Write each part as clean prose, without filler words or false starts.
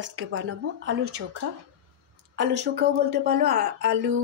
আজকে বানাবো আলু চোখা। আলু চোখাও বলতে পারো, আলু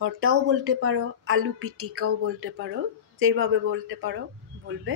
ভর্তাও বলতে পারো, আলু পিটিকাও বলতে পারো, যেইভাবে বলতে পারো বলবে।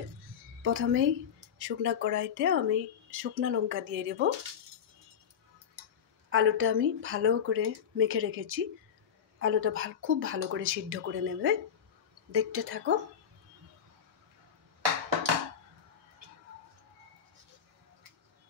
প্রথমেই শুকনো কড়াইতে আমি শুকনো লঙ্কা দিয়ে দেব। আলুটা আমি ভালো করে মেখে রেখেছি। আলুটা খুব ভালো করে সিদ্ধ করে নেবে। দেখতে থাকো।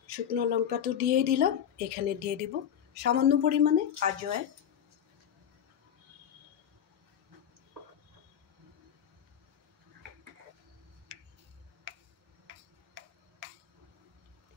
শুকনো লঙ্কা তো দিয়েই দিলাম, এখানে দিয়ে দিব সামান্য পরিমাণে আজওয়াইন।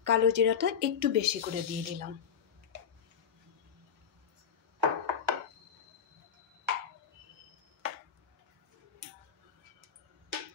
কালো জিরাটা একটু বেশি করে দিয়ে দিলাম।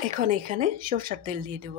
এখন এখানে সরষের তেল দিয়ে দেব।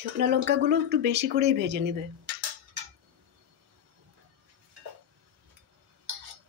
শুকনো লঙ্কাগুলো একটু বেশি করেই ভেজে নেবে।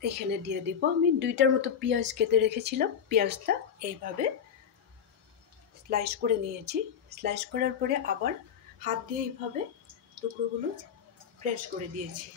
এখানে দিয়ে দিব আমি 2টার মতো পেঁয়াজ কেটে রেখেছিলাম। পেঁয়াজটা এইভাবে স্লাইস করে নিয়েছি। স্লাইস করার পরে আবার হাত দিয়ে এইভাবে টুকরোগুলো প্রেস করে দিয়েছি,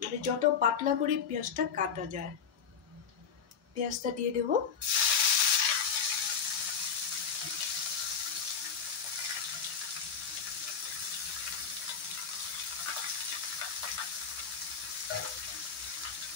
মানে যত পাতলা করে পেঁয়াজটা কাটা যায়। পেঁয়াজটা দিয়ে দেব।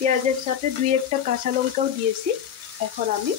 পেঁয়াজের সাথে 2-1টা কাঁচা লঙ্কাও দিয়েছি। এখন আমি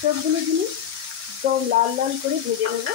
সবগুলো জিনিস একদম লাল লাল করে ভেজে নেব।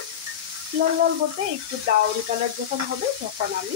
লাল লাল বলতে একটু ব্রাউন কালার যখন হবে তখন আমি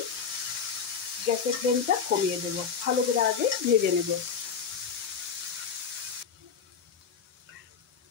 গ্যাসের ফ্লেমটা কমিয়ে দেব। ভালো করে আগে ভেজে নেব।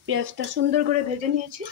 পেঁয়াজটা সুন্দর করে ভেজে নিয়েছি।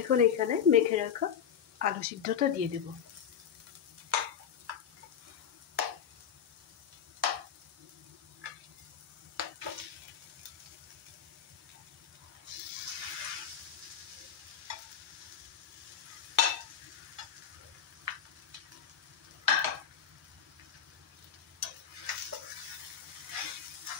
এখন এখানে মেখে রাখা আলু সিদ্ধটা দিয়ে দেব।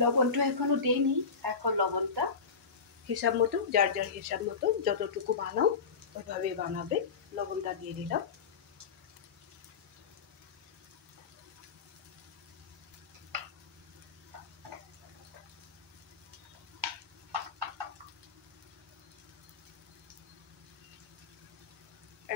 লবণটা এখনো দেইনি। এখন লবণটা হিসাব মতো, যার যার হিসাব মতো যতটুকু বানাও ওইভাবে বানাবে। লবণটা দিয়ে দিলাম।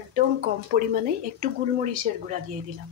একদম কম পরিমাণে একটু গোলমরিচের গুঁড়া দিয়ে দিলাম।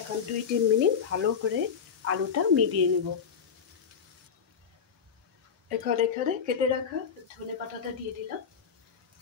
এখন 2-3 মিনিট ভালো করে আলুটা মিলিয়ে নেব। এখন এখানে কেটে রাখা ধনে পাতাটা দিয়ে দিলাম।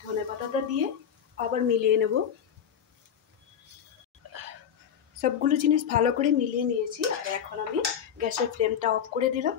ধনে পাতাটা দিয়ে আবার মিলিয়ে নেব। সবগুলো জিনিস ভালো করে মিলিয়ে নিয়েছি। আর এখন আমি গ্যাসের ফ্লেমটা অফ করে দিলাম।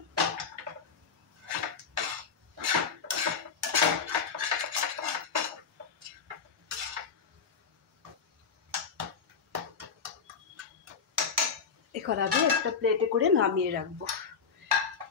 এখন আমি একটা প্লেটে করে নামিয়ে রাখবো।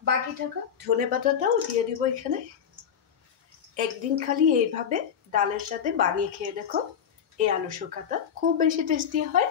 বাকি থাকা ধনে পাতাটাও দিয়ে দিব এখানে। একদিন খালি এইভাবে ডালের সাথে বানিয়ে খেয়ে দেখো। এই আলু চোখাটা খুব বেশি টেস্টি হয়।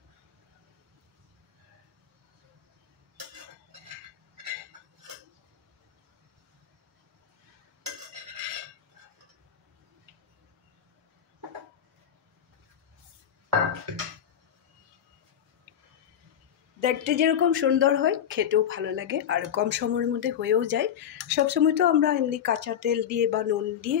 দেখতে যেরকম সুন্দর হয় খেতেও ভালো লাগে আর কম সময়ের মধ্যে হয়েও যায়। সবসময় তো আমরা এমনি কাঁচা তেল দিয়ে বা নুন দিয়ে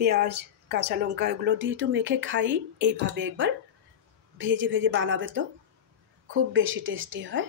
পেঁয়াজ কাঁচা লঙ্কা এগুলো দিয়ে তো মেখে খাই। এইভাবে একবার ভেজে ভেজে বানাবে তো খুব বেশি টেস্টি হয়।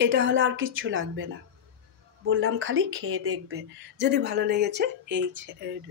এটা হলে আর কিচ্ছু লাগবে না, বললাম খালি খেয়ে দেখবে। যদি ভালো লেগেছে এই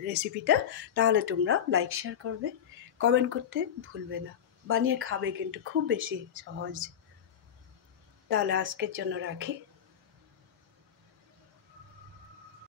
রেসিপিটা তাহলে তোমরা লাইক শেয়ার করবে, কমেন্ট করতে ভুলবে না। বানিয়ে খাবে কিন্তু, খুব বেশি সহজ। তাহলে আজকের জন্য রাখি।